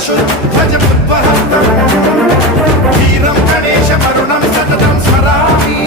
परशुध्वजमुद्वहस्तम् वीरं गणेशमरुणं सततं स्मरामि।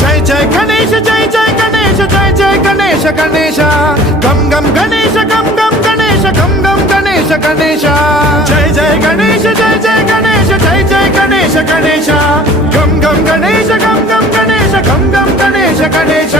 जय जय गणेश जय जय गणेश जय जय गणेश गणेश गम गम गणेश गम गम गणेश गम गम गणेश गणेश जय जय गणेश जय जय गणेश जय जय गणेश गणेश गम गम गणेश गम गम गणेश गम गम गणेश गणेश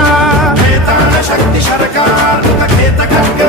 वेताल शक्ति शरकार मुखखेत खड्ग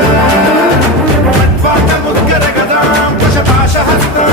खट्वाङ्गमुद्गर गदां कुशपाशहस्तां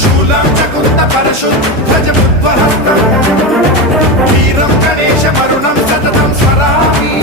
शूलं च कुन्द परशुध्वजमुद्वहस्तम् वीरं गणेशमरुणं सततं स्मरामि।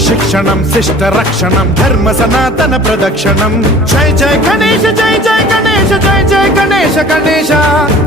शिक्षणं शिष्ट रक्षणं धर्म सनातन प्रदक्षिणं जय जय गणेश जय जय गणेश जय जय गणेश गणेश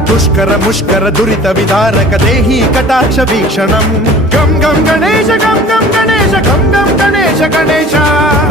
दुष्कर मुष्कर दुरित विदारक देहि कटाक्ष वीक्षणं गम गम गणेश गम गम गणेश गम गम गणेश गणेश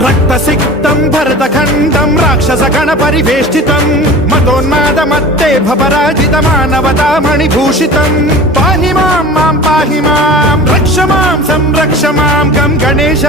रक्त सिक्तं भरतखण्डं राक्षस गण परिवेष्टितं मदोन्माद मत्ते भपराजित मानवता मणिभूषितं पाहि मां मां पाहि मां रक्ष मां संरक्ष मां गम गणेश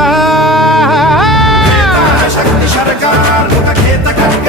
शक्ति शरकार मुखखेत खड्ग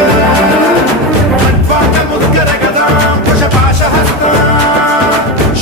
खट्वाङ्गमुद्गर गदां कुशपाशहस्तां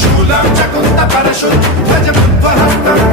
शूलं च कुन्द परशुध्वजमुद्वहस्तम्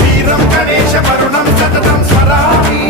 वीरं गणेशमरुणं सततं स्मरामि।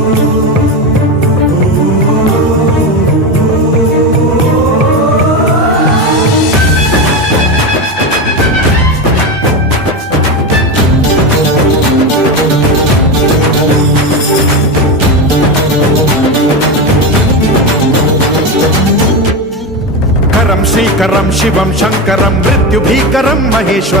श्रीकरं शिवं शङ्करं मृत्युभीकरं महेश्वर